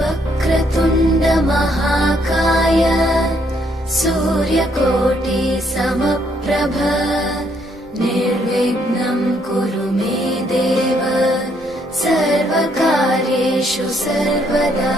వక్రతుండ మహాకాయ సూర్యకోటి సమప్రభ నిర్విఘ్నం కురు మే దేవ సర్వకార్యేషు సర్వదా.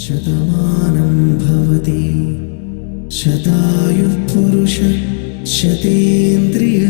శతమానం భవతి శతాయుః పురుష శతేంద్రియ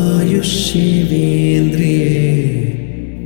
ఆయుష్యేంద్రియే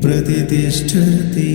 ప్రతిష్ఠతి.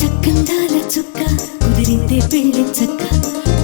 చక్కందాల చుక్క కుదిరిందే పెళ్లి చక్క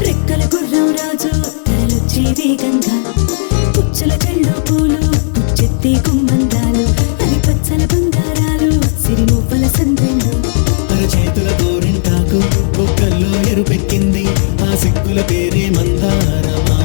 రెక్కల గుర్రం రాజు తరలొచ్చే వేగంగా పుచ్చల చెళ్ళు పూలు కుచ్చెత్తే గుమ్మందాలు అరి పచ్చల బంగారాలు సిరిమూపల సందెళ్ళు అరచేతుల గోరింటాకు బొక్కల్లో ఎరుపెక్కింది ఆ సిక్కుల పేరే మందారమా.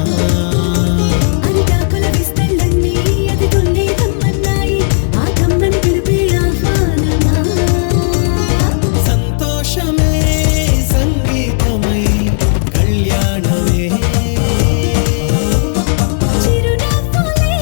అరిటాకుల విస్తళ్ళన్నీ అది కొన్నే కమ్మన్నాయి ఆ కమ్మని పిలిపే ఆహ్వానమా. సంతోషమే సంగీతమై కళ్యాణమే చిరునవ్వులే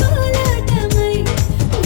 కోలాటమై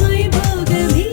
వైభోగమే.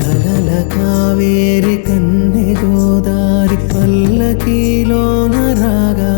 కలల కావేరి కన్నె గోదారి పల్లకీలోన రాగా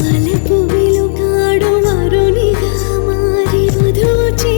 వలపు వెలుగాడు వరునిగా మారి వధూచి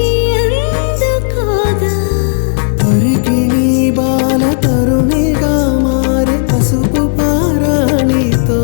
అందుకోదా. పరికిణి బాల తరుణిగా మారి పసుపు పారాణితో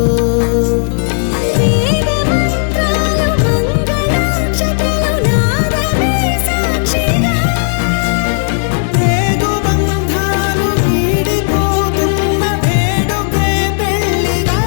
వేద మంత్రాలు మంగళాక్షతలు నాదమే సాక్షిగా. రేగు బంధాలు వీడిపోతున్న వేడుకే పెళ్లిగా.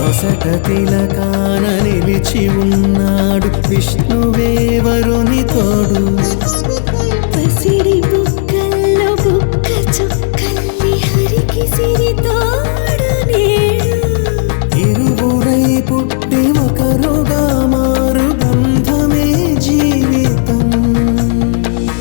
వసట తిలకాన నిలిచి ఉన్నాడు విష్ణువే వరుని తోడు. పసిడి బుక్కల్లో బుక్క చుక్కల్లి హరికి సిరి తోడు నేడు. ఇరువురై పుట్టి ఒకరుగా మారు బంధమే జీవితం.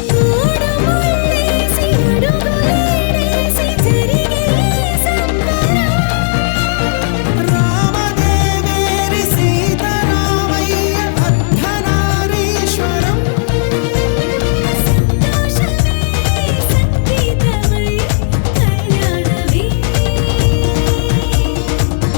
తోడు ముళ్ళేసి అడుగులేసి జరిగే సంబరం. రామదేవేరి సీతారామయ్య అర్ధనారీశ్వరం. సంతోషమే సంగీతమై కళ్యాణమే.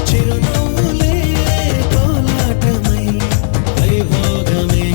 చిరునవ్వులే కోలాటమై వైభోగమే.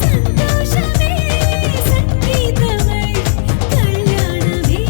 సంతోషమే సంగీతమై కళ్యాణమే.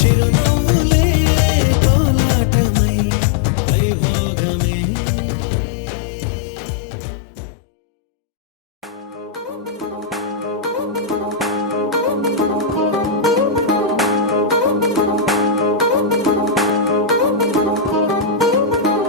చిరునవ్వులే కోలాటమై వైభోగమే.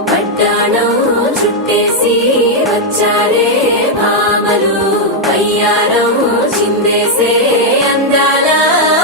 పడ్డాణం చుట్టేసి వచ్చారే భామలు వయ్యారం చిందేసే అందాల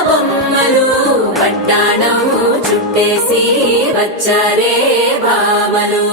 బొమ్మలు. పడ్డాణం చుట్టేసి వచ్చారే భామలు.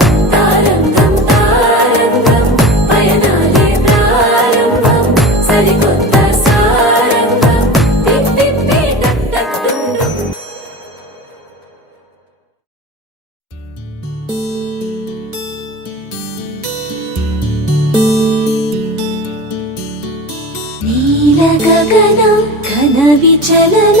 విచలన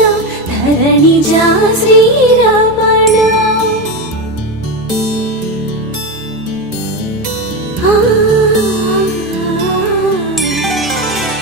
ధరణిజా శ్రీరమణ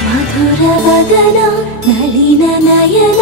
మధుర వదన నళిన నయన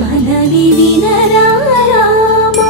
మనవి వినరా రామా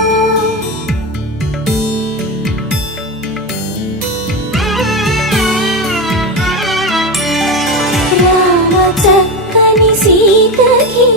రామ చక్కని సీతకి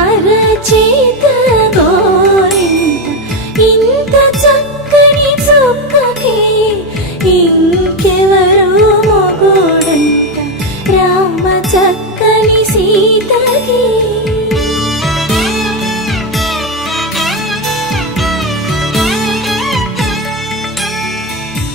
అరచేత గోరింట ఇంత చక్కని చుక్కకి ఇంకెవరు మొగుడంట రామ చక్కని సీతకి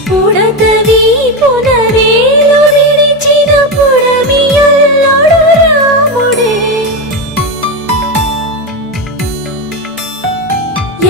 పుడతవి పునరేలు విడిచిన పుడమియల్లోడు రాముడే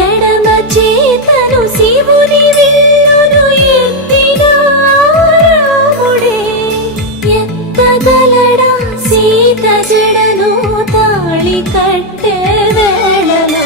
ఎడమ చేతను శివుని విల్లును ఎత్తిన రాముడే ఎత్తగలడా సీత జడను తాళి కట్టే వేళలో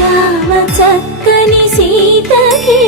రామ చక్కని సీతకి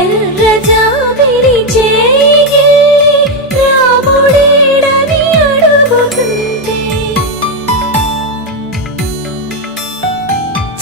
ఎర్ర జాబిలి చేయి రాముడేడని అడుగుతుంటే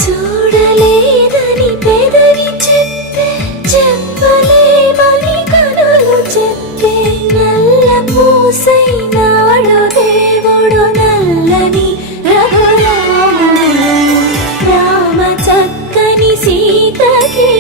చూడలేదని పెదవి చెప్పే చెప్పలేమని కనులు చెప్పే నల్ల పూసై నాడు దేవుడు నల్లని రఘురాముడు రామ చక్కని సీతకి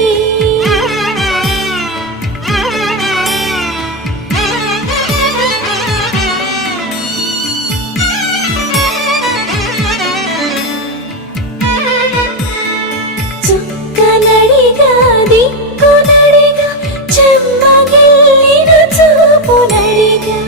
చుక్కనడిగా దిక్కునడిగా చెమ్మగిల్లిన చూపునడిగా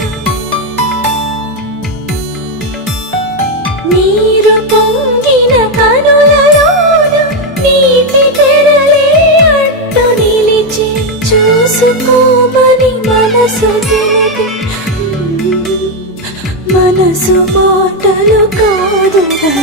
నీరు పొంగిన కనులలోన నీటి తెరలే అడ్డు నిలిచి చూసుకోమని మనసు తెలిపి మనసు మాటలు కాదుగా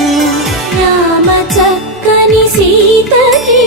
రామ చక్కని సీతకి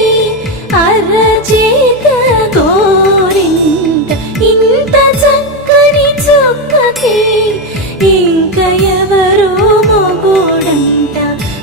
అరచేత గోరింట ఇంత చక్కని చుక్కకి ఇంక ఎవరు మొగుడంట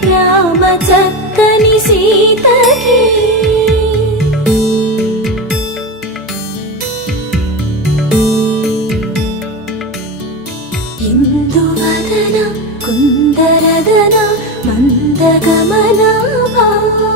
రామ చక్కని సీతకి ఇందువదన కుందరదన మందగమన భావా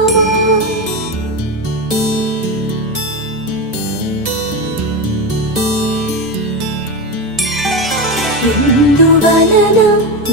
ఇందువలన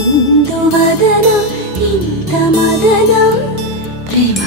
ఇందువదన ఇంత మదన ప్రేమ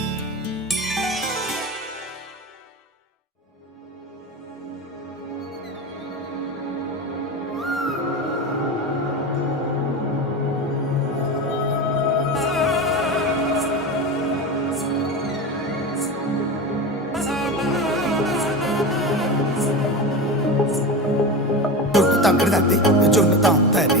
తగ్గడదండి జొన్ను తాగుతుంది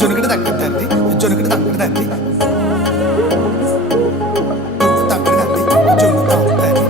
జొనుగడ తగ్గదండి జొనుగడ తగ్గదండి తగ్గడదండి జొన్ను తాగుతుంది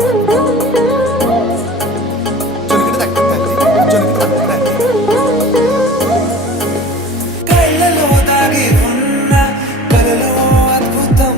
జొనుగడ తగ్గదండి జొనుగడ తగ్గదండి కళ్ళలో దాగి ఉన్న కలలో అద్భుతం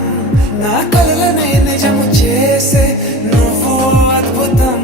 నా కలలనే నిజము చేసే నువ్వు అద్భుతం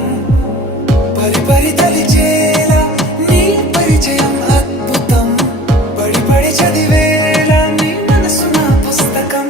పరి పరి తలిచేలా నీ పరిచయం అద్భుతం పడి పడి చదివేలా నీ మనసు నా పుస్తకం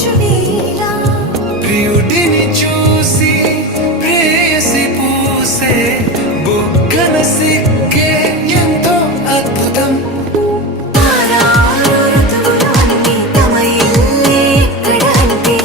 చువీరా ప్రియుడిని చూసి ప్రేయసి పూసే బుగ్గన సిగ్గే ఎంతో అద్భుతం తారారు ఋతువులు అన్నీ తమ ఇల్లే ఎక్కడ అంటే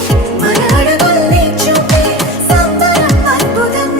మన అడుగుల్ని చూపే సంబరం అద్భుతం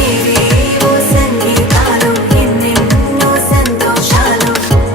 ఏవేవో సంగీతాలు ఎన్నెన్నో సంతోషాలు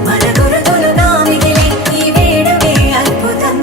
మన గురుతులుగా మిగిలే ఈ వేడుకే అద్భుతం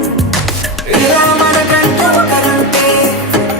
ఇలా మనకంటూ ఒకరుంటే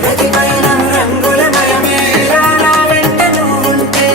ప్రతి పయనం రంగులమయమే ఇలా నా వెంట నువ్వుంటే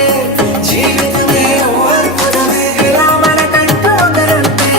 జీవితమే ఓ అద్భుతమే ఇలా మనకంటూ ఒకరుంటే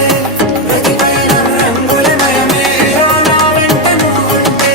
ప్రతి పయనం రంగులమయమే ఇలా నా వెంట నువ్వుంటే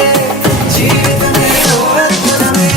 జీవితమే ఓ అద్భుతమే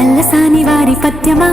అల్లసాని వారి పద్యమా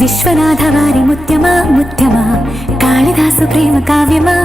విశ్వనాథ వారి ముత్యమా ముత్యమా కాళిదాసు ప్రేమ కావ్యమా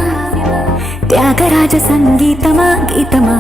త్యాగరాజ సంగీతమా గీతమా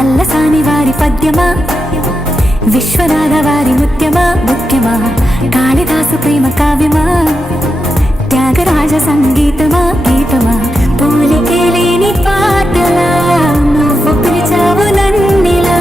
అల్లసాని వారి పద్యమా విశ్వనాథ వారి ముత్యమా ముత్యమా కాళిదాసు ప్రేమ కావ్యమా త్యాగరాజ సంగీతమా గీతమా పోలికే లేని పాటలా నువ్వు పిలిచావు నన్నిలా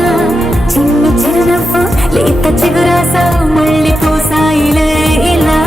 చిన్ని చిరునవ్వు లేత చిగురాసావు మళ్ళీ పూసాయిలే ఇలా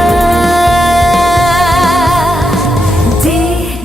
డే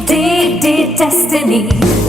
డే డే డెస్టినీ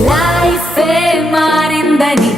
లైఫే మారిందని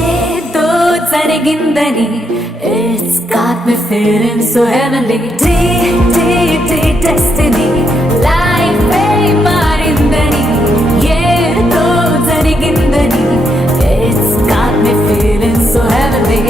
ఏదో జరిగిందని It's got me feeling so heavenly Day day day destiny లైఫే మారిందని ఏదో జరిగిందని It's got me feeling so heavenly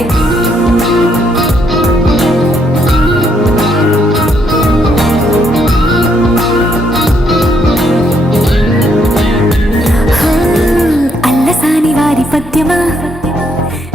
Allasani వారి పద్యమా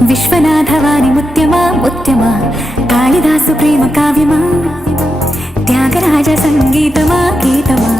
విశ్వనాథ వారి ముత్యమా ముత్యమా కాళిదాసు ప్రేమ కావ్యమా త్యాగరాజ సంగీతమా గీతమా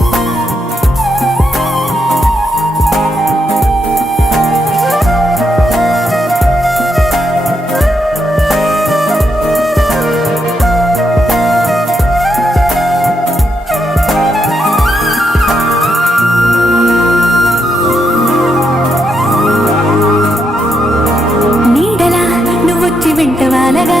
నీడలా నువ్వొచ్చి వెంటవాలగా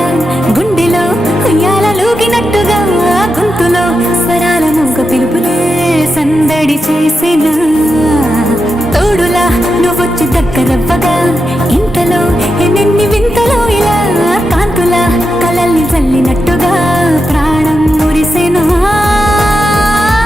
గుండెలో ఉయ్యాలూగినట్టుగా గొంతులో స్వరాల మూగ పిలుపులే సందడి చేసిన తోడులా నువ్వొచ్చి దగ్గరవ్వగా ఇంతలో ఎన్నెన్ని వింతలో ఇలా కాంతులా కలల్ని చల్లినట్టుగా ప్రాణం మురిసెను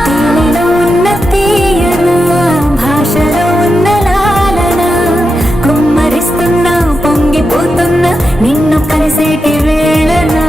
తేనెలో ఉన్న తీయన భాషలో ఉన్న లాలన కుమ్మరిస్తున్నా పొంగిపోతున్నా నిన్ను కలిసేటి వేళనా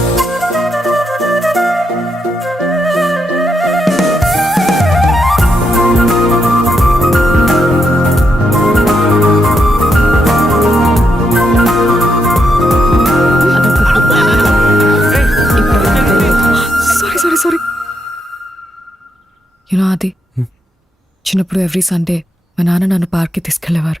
వచ్చినప్పుడు ఎవ్రీ సండే మా నాన్న నన్ను పార్క్కి తీసుకెళ్లేవారు.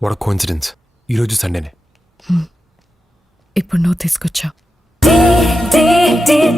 వాట్ కోఇన్సిడెన్స్, ఈరోజు సండేనే. ఇప్పుడు నువ్వు తీసుకొచ్చావు.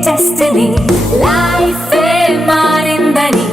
destiny life మారిందని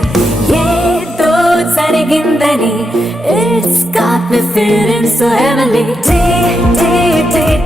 ఏదో జరిగిందని it's got me feeling so heavenly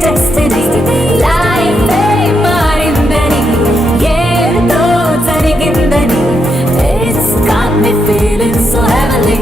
destiny life మారిందని ఏదో జరిగిందని it's got me feeling so heavenly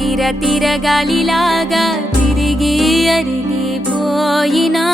గిర తిరగాలిలాగా తిరిగి అరిగిపోయినా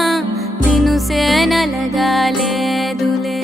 తినుసే నలగాలేదులే.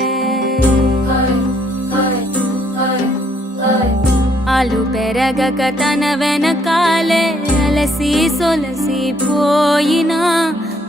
ఆలు పెరగక తన వెనకాలే అలసి సొలసి పోయినా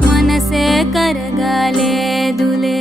మనసే కరగాలేదులే.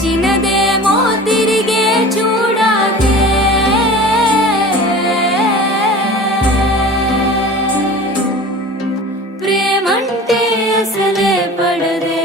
చిన్నదేమో తిరిగే చూడాలి ప్రేమంటే అసలే పడదే.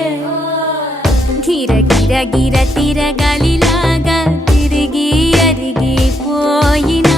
గిర గిర గిర తిరగాలిలాగా తిరిగి అరిగిపోయినా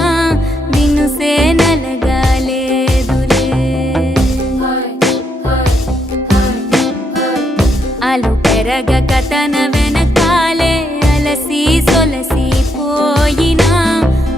దినుసే నలగాలేదులే. అలు పెరగక తన వెనకాలే అలసి సొలసి పోయినా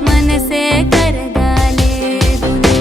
మనసే కరగాలేదులే.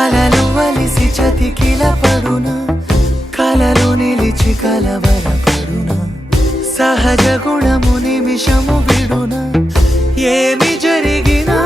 అలలు వలిసి చతికిల పడునా కలలు నిలిచి కలవరపడునా సహజ గుణము నిమిషము విడునా ఏమి జరిగినా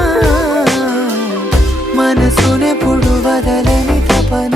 మనసునెప్పుడు వదలని తపన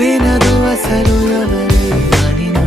వినదు అసలు ఎవరి అనినా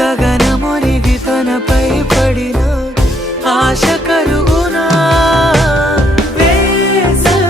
గగనమునిగి తనపై పడిన ఆశ కలుగునా వేసవిలోన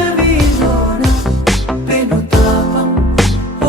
వెనుతాపం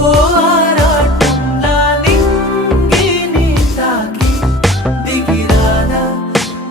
ఓ ఆరాటంలా నింగిని తాకి దిగిరాదా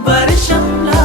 వర్షంలా.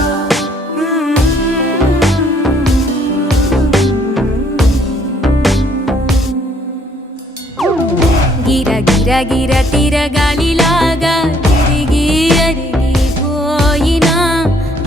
గిర గిర గిర తిరగాలిలాగా తిరిగి అరిగిపోయినా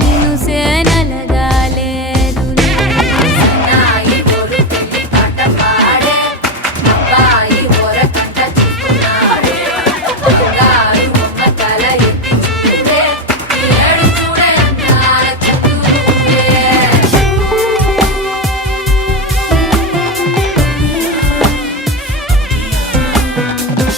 దినుసే నలగాలేదులే.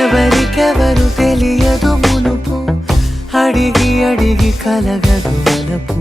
ఎవరికెవరు తెలియదు మునుపు అడిగి అడిగి కలగదు వలపు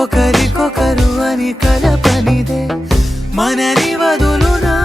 ఒకరికొకరు అని కలపనిదే మనని వదులునా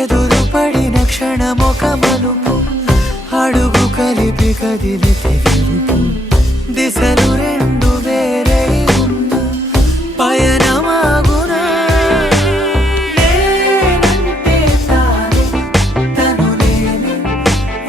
ఎదురు పడిన క్షణమొక మలుపు అడుగు కలిపి కదిలితే గెలుపు దిశలు రెండు వేరే ఉన్న పయనమాగునా. నేనంటే తానే తను నేనే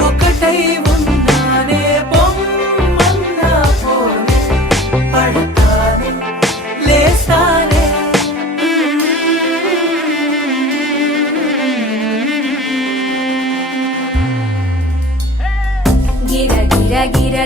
ఒకటై ఉన్నానే బొమ్మన్నా పోనే పడతానే లేస్తానే. గిర గిర గిర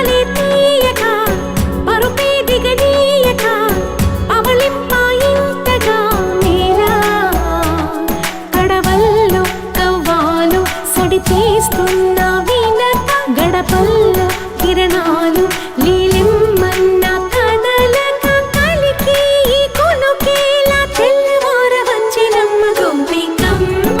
చేసుకున్న వీణత గడపల్లో కిరణాలు లీలిమ్మన్న కదలక కలికి ఈ కొనుకేలా తెల్లవార వచ్చినమ్మ గోపికమ్మ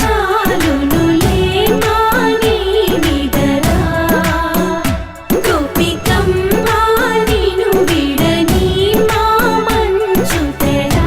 చాలునులే మాని నిదరా గోపికమ్మ నిను విడని మా మంచు తెరా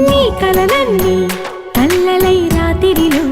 నీ కలలన్నీ కల్లలై రాత్రిలో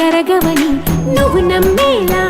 కరగవని నువ్వు నమ్మేలా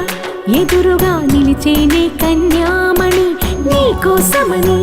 ఎదురుగా నిలిచేనే కన్యామణి నీ కోసమని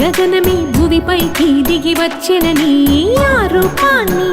గగనమే భువిపైకి దిగి వచ్చెనని ఆ రూపాన్ని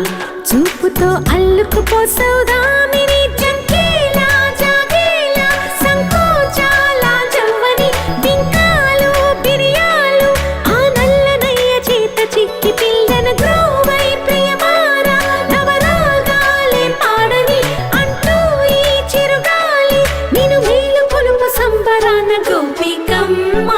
చూపుతో అల్లుకుపోసౌదామిని జంకేలా జాగేలా సంకోచాల జవ్వని బింకాలు బిరియాలు ఆ నల్లనయ్య చేత చిక్కి పిల్లన గ్రోవై ప్రియమార నవరాగాలే పాడని అంటూ ఈ చిరుగాలి నిన్ను మేలు కొలుపు సంబరాన గోపికమ్మ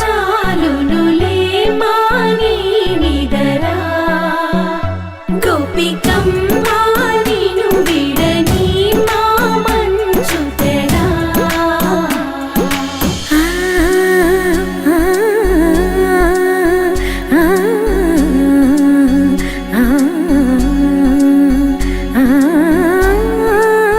చాలునులే మాని నిదరా గోపికమ్మ నిను విడని మా మంచు తెరా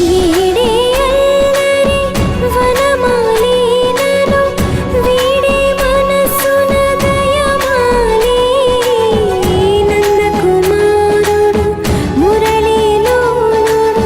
వీడే అల్లరి వనమాలీనను వీడే మనసున దయమాలి నందకుమారుడు మురళీలోలుడు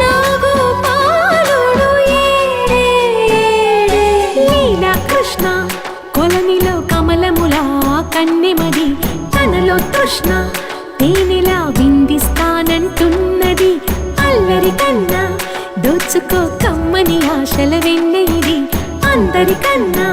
నాగోపాలుడు ఏడే లీలా కృష్ణ కొలనిలో కమలములా కన్నెమది తనలో తృష్ణ తేనెలా విందిస్తానంటున్నది అల్లరి కన్నా దోచుకో కమ్మని ఆశల వెన్నెయిది అందరికన్నా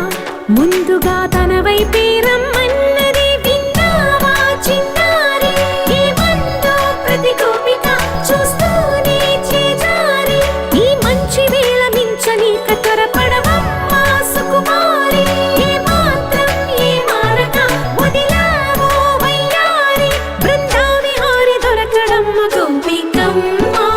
ముందుగా తన వైపే రమ్మన్నది విన్నావా చిన్నారి ఏమందో ప్రతి గోపిక చూస్తూనే చేజారి ఈ మంచి వేళ మించనీక త్వరపడవమ్మ సుకుమారి ఏ మాత్రం ఏ మారక వదిలావో వయ్యారి బృందావిహారి దొరకడమ్మ గోపికమ్మ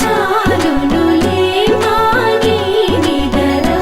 చాలునులే మాని నిదరా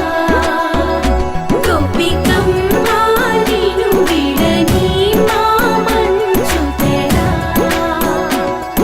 గోపికమ్మ నిను విడని మా మంచు తెరా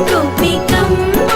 గోపికమ్మ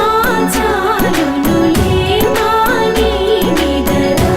చాలునులే మాని నిదరా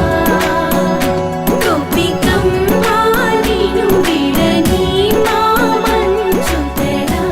గోపికమ్మ నిను విడని మా మంచు తెరా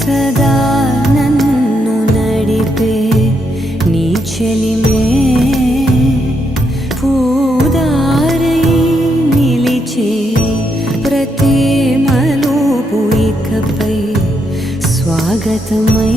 సదా నన్ను నడిపే నీ చెలిమే పూదారై నిలిచే ప్రతి మలుపు ఇకపై స్వాగతమై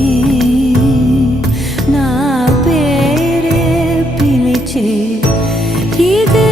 నా పేరే పిలిచే ఇదే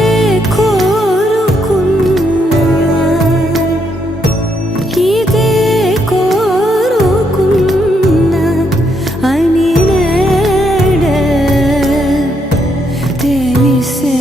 కోరుకున్నా ఇదే కోరుకున్నా అని నేడే తెలిసే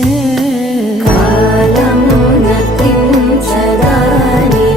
కాలం నతించదాని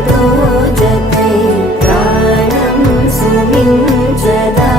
దోజకై ప్రాణం సుమించదా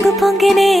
రంగు పొంగినే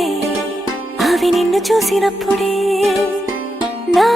అవి నిన్ను చూసినప్పుడే నా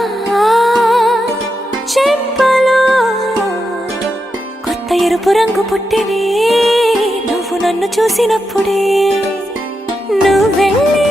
చెంపలో కొత్త ఎరుపు రంగు పుట్టినే నువ్వు నన్ను చూసినప్పుడే నువ్వెళ్ళి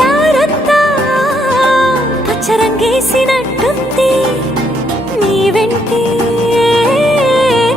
దారంతా పచ్చరంగేసినట్టుంది నీ వెంటే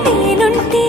నేనుంటే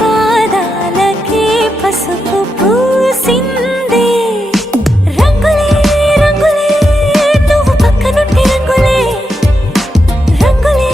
పాదాలకే పసుపు పూసిందే రంగులే రంగులే నువ్వు పక్కనుంటే రంగులే రంగులే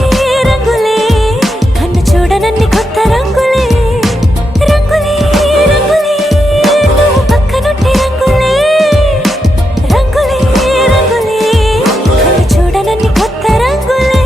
రంగులే కన్ను చూడనన్ని కొత్త రంగులే రంగులే రంగులే నువ్వు పక్కనుంటే రంగులే రంగులే రంగులే కన్ను చూడనన్ని కొత్త రంగులే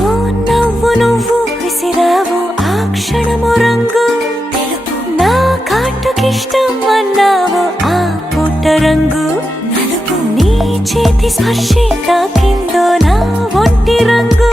ఓ నవ్వు నువ్వు విసిరావు ఆ క్షణము రంగు తెలుపు నా కాటుకిష్టం అన్నావు ఆ పుట్ట రంగు నలుపు నీ చేతి స్పర్శే తాకిందో నా ఒంటి రంగు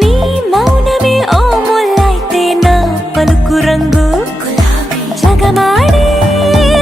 నీ మౌనమే ఓ ముల్లైతే నా పలుకు రంగు గులాబీ జగమాడే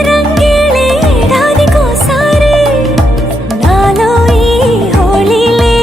రంగేళే ఏడాదికోసారి నాలో ఈ హోళీలే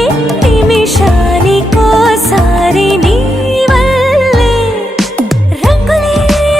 నిమిషానికోసారి నీ వల్లే రంగులే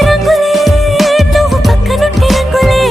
రంగులే నువ్వు పక్కనుంటే రంగులే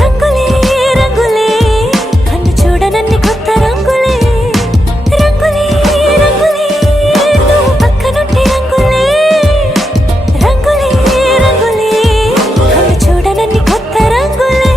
రంగులే రంగులే కన్ను చూడనన్ని కొత్త రంగులే రంగులే రంగులే నువ్వు పక్కనుంటే రంగులే రంగులే రంగులే కన్ను చూడనన్ని కొత్త రంగులే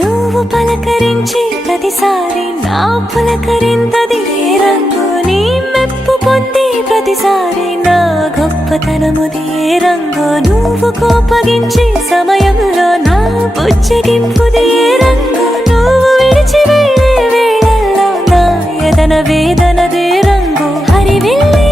నువ్వు పలకరించి ప్రతిసారి నా పులకరింతది ఏ రంగు నీ మెప్పు పొంది ప్రతిసారి నా గొప్పతనముది ఏ రంగు నువ్వు కోపగించి సమయంలో నా బుజ్జగింపుది ఏ రంగు నువ్వు విడిచి వెళ్ళే వేళల్లో నా ఎదన వేదనదే రంగు హరివెళ్ళి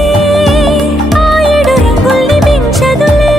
ఆ ఏడు రంగుల్ని మించదులే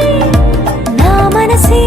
నా మనసే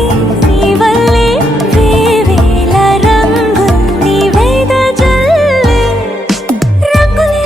నీ వల్లే వేవేల రంగుల్ని వెదజల్లే రంగులే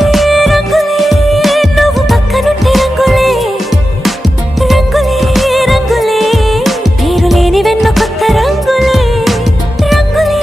రంగులే నువ్వు పక్కనుంటే రంగులే రంగులే రంగులే పేరు లేని వెన్న కొత్త రంగులే రంగులే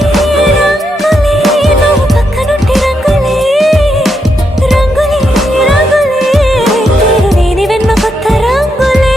రంగులే నువ్వు పక్కనుంటే రంగులే రంగులే రంగులే పేరు లేని వెన్న కొత్త రంగులే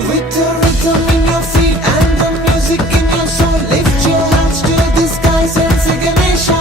With the rhythm in your feet and the music in your soul, lift your hands to the skies and say Ganesha.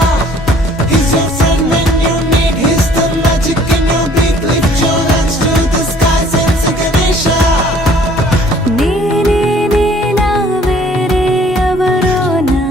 He's your friend when you need. He's the magic in your beat. Lift your hands to the skies and say Ganesha. నేనే నేనా వేరే ఎవరోనా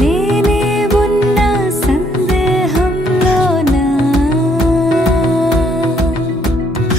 నేనే ఉన్న సందేహంలోనా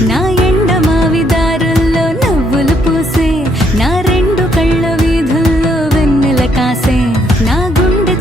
నా ఎండ మావిదారుల్లో నవ్వులు పూసే నా రెండు కళ్ళ వీధుల్లో వెన్నెల కాసే నా గుండె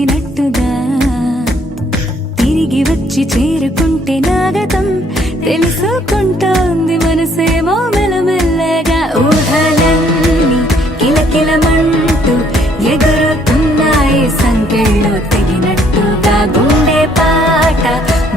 చూసినట్టుగా తిరిగి వచ్చి చేరుకుంటే నాగతం తెలుసుకుంటోంది మనసేమో మెల్లమెల్లగా ఊహలన్నీ కిలకిలమంటూ ఎగురుతున్నాయి సంకెళ్ళు తెగినట్టుగా గుండె పాట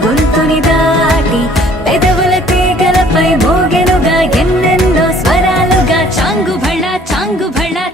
గొంతుని దాటి పెదవుల తీగలపై మోగెనుగా ఎన్నెన్నో స్వరాలుగా చాంగు భళ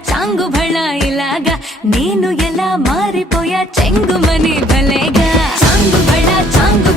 చాంగు భళ ఇలాగా నేను ఎలా మారిపోయా చెంగుమని భలేగా చాంగు భళ చాంగు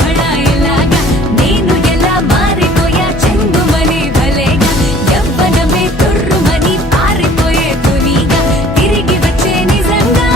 భళ ఇలాగా నేను ఎలా మారిపోయా చెంగుమని భలేగా యవ్వనమే తుర్రుమని పారిపోయే తునిగా తిరిగి వచ్చే నిజంగా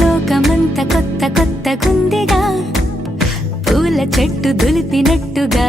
లోకమంత కొత్త గుందిగా పూల చెట్టు దులిపినట్టుగా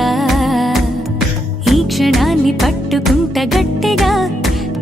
ఈ క్షణాన్ని పట్టుకుంట గట్టిగా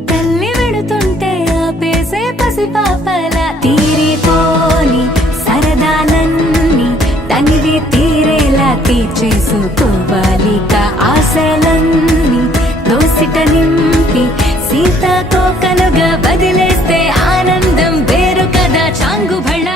తల్లి వెడుతుంటే ఆపేసే పసిపాపల తీరిపోని సరదాలన్నీ తనివి తీరేలా తీర్చేసుకోవాలిక ఆశలన్నీ దోసిట నింపి సీతాకోకలుగా వదిలేస్తే ఆనందం వేరు కదా చాంగు భళ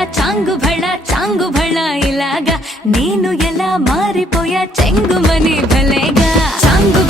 ఇలాగా నేను ఎలా మారిపోయా చెంగుమని భలేగా చాంగు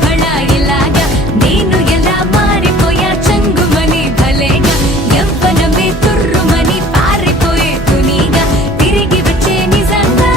భళ ఇలాగా నేను ఎలా మారిపోయా చెంగుమని భలేగా యవ్వనమే తుర్రుమని పారిపోయే తునిగా తిరిగి వచ్చే నిజంగా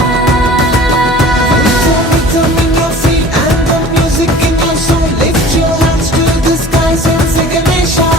Rhythm in your feet and the music in your soul. Lift your hands to the skies and say Ganesha.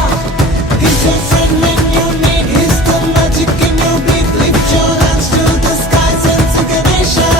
He's your friend when you need. He's the magic in your beat. Lift your hands to the skies and say Ganesha.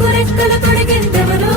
ఆశలకు రెక్కలు తొడిగిందెవరు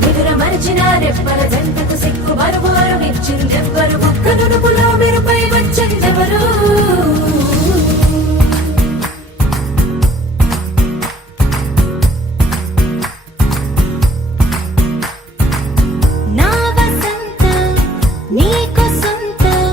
నిదుర మరిచిన రెప్పల జంటకు సిక్కు మరువారు ఇచ్చిందెవ్వరు ఒక్క నునుపులో మెరుపై వచ్చిందెవరు నా వసంతం నీకు సొంతం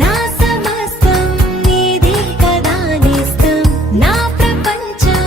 నా సమస్తం నీది కదా నేస్తం నా ప్రపంచం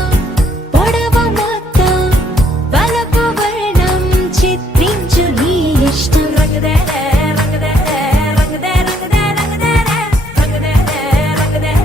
పొడవు మొత్తం వలపు వర్ణం చిత్రించు నీ ఇష్టం రంగదే రంగదే రంగదే రంగదే రంగదే రంగదే రంగదే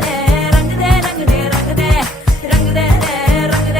రంగదే రంగదే రంగదే రంగదే రంగదే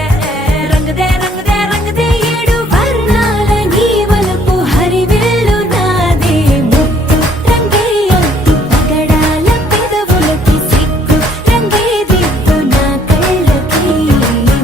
రంగదే రంగదే రంగదే ఏడు వర్ణాల నీ వలపు హరివిల్లు నాదే ముత్తు రంగే అద్దు పగడాల పెదవులకి సిగ్గు రంగే దిద్దు నా కళ్ళకి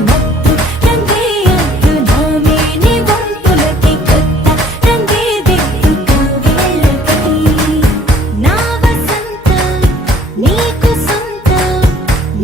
మత్తు రంగే అద్దు నా మేని వంపులకి కొత్త రంగే దిద్దు కవ్వేళ్ళకి నా వసంతం నీకు సొంతం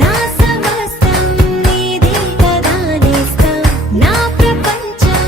నా సమస్తం నీది కదా నేస్తం నా ప్రపంచం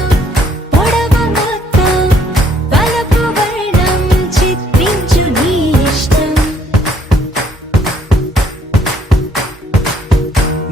పొడవు మొత్తం వలపు వర్ణం చిత్రించు నీ ఇష్టం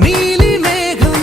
నీలి మేఘం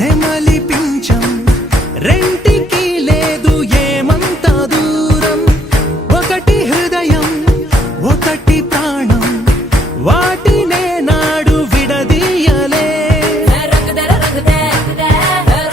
నెమలి పించం రెంటికి లేదు ఏమంత దూరం ఒకటి హృదయం ఒకటి ప్రాణం వాటినే నాడు విడదీయలే రంగదే రంగదే రంగదే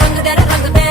రంగదే రంగదే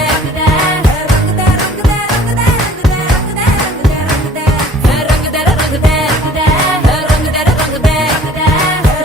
రంగదే రంగదే రంగదే రంగదే రంగదే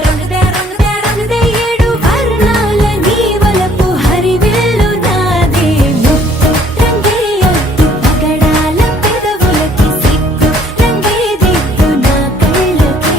రంగదే రంగదే రంగదే ఏడు వర్ణాల నీ వలపు హరివిల్లు నాదే ముత్తు రంగే అద్దు పగడాల పెదవులకి సిగ్గు రంగే దిద్దు నా కళ్ళకి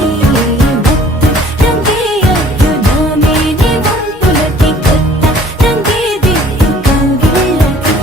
మత్తు రంగే అద్దు నా మేని వంపులకి కొత్త రంగే దిద్దు కవ్వేళ్ళకి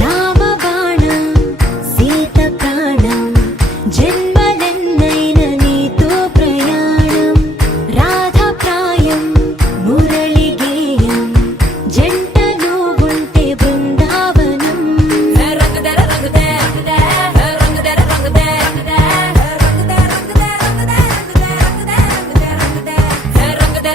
రామబాణం సీత ప్రాణం జన్మలెన్నైన నీతో ప్రయాణం రాధప్రాయం మురళి గేయం జంట నువ్వుంటే బృందావనం రంగదే రంగదే రంగదే రంగదే రంగదే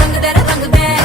రంగదే రంగదే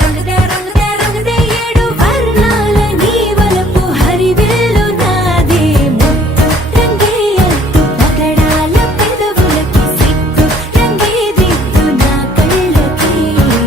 రంగదే రంగదే రంగదే ఏడు వర్ణాల నీ వలపు హరివిల్లు నాదే ముత్తు రంగే అద్దు పగడాల పెదవులకి సిగ్గు రంగే దిద్దు నా కళ్ళకి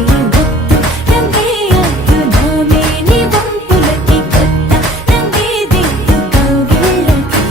మత్తు రంగే అద్దు నా మేని వంపులకి కొత్త రంగే దిద్దు కవ్వేళ్ళకి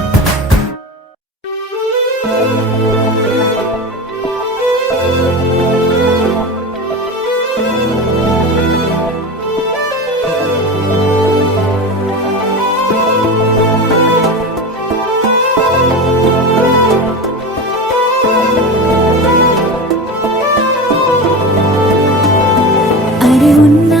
అరే ఉన్నా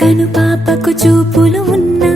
కను పాపకు చూపులు ఉన్నా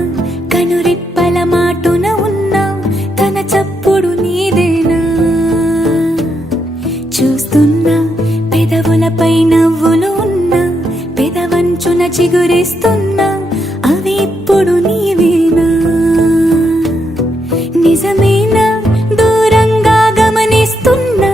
కను రెప్పల మాటున ఉన్నా తన చప్పుడు నీదేనా చూస్తున్నా పెదవులపై నవ్వులు ఉన్నా పెదవంచున చిగురిస్తున్నా అవి ఇప్పుడు నీవేనా నిజమేనా దూరంగా గమనిస్తున్నా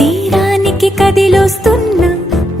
తీరానికి కదిలొస్తున్నా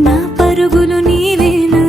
నా పరుగులు నీవేనా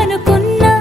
అనుకున్నా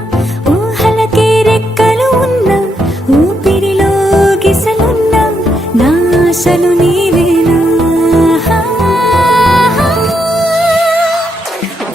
ఊహలకే రెక్కలు ఉన్నా ఊపిరిలో గిసలున్నా నా ఆశలు నీవేనా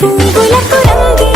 పువ్వులకు రంగే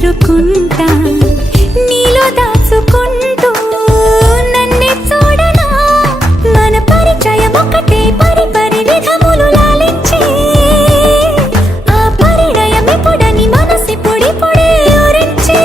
చేరుకుంటా నీలో దాచుకుంటూ నన్నే చూడనా మన పరిచయం ఒకటే పరి విధములు లాలించి ఆ పరిణయం ఎప్పుడని మనసి పొడి ఊరించి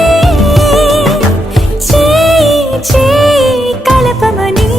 చేయి కలపమని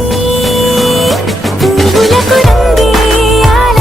పువ్వులకు రంగేయాల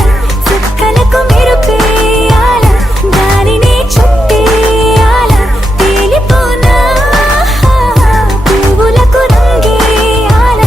చుక్కలకు మెరుపేయాల గాలినే చుట్టేయాల తేలిపోనా పువ్వులకు రంగేయాల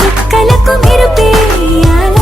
చుక్కలకు మెరుపేయాల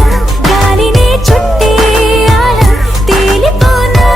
గాలినే చుట్టేయాల తేలిపోనా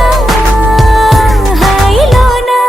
హాయిలోనా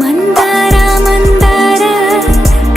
మందార మందార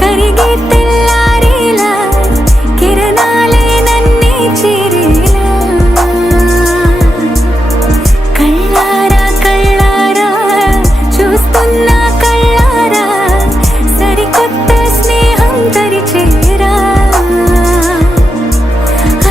కరిగే తెల్లారేలా కిరణాలే నన్నే చేరేలా కళ్ళారా చూస్తున్నా కళ్ళారా సరికొత్త స్నేహం తరిచేరా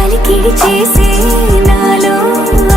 అలికిడి చేసే నాలో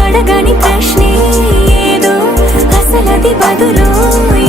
అడగని ప్రశ్నే ఏదో అసలది బదులు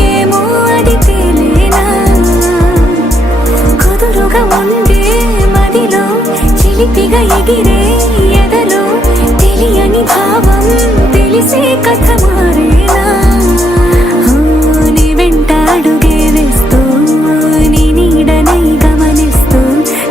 ఏమో అది తేలేనా కుదురుగా ఉండే మదిలో చిలిపిగా ఎగిరే ఎదలో తెలియని భావం తెలిసే కథ మారేనా నీ వెంట అడుగే వేస్తూ నీ నీడనై గమనిస్తూ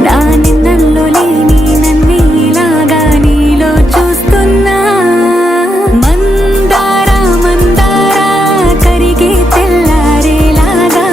నా నిన్నల్లో లేని నన్నే ఇలాగా నీలో చూస్తున్నా మందార మందార కరిగే తెల్లారేలాగా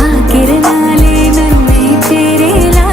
ఆ కిరణాలే నన్నే చేరేలా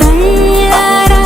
కళ్ళారా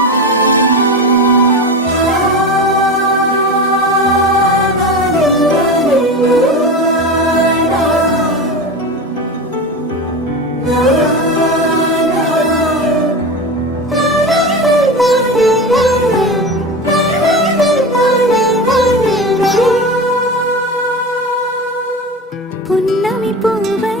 పున్నమి పువ్వై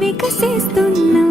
వికసిస్తున్నా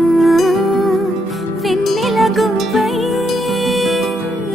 వెన్నెల గువ్వై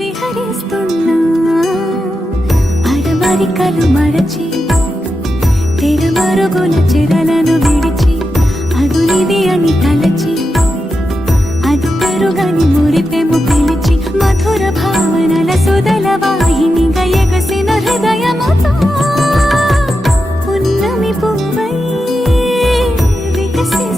విహరిస్తున్నా అరమరికలు మరచి తెరమరుగుల చిరలను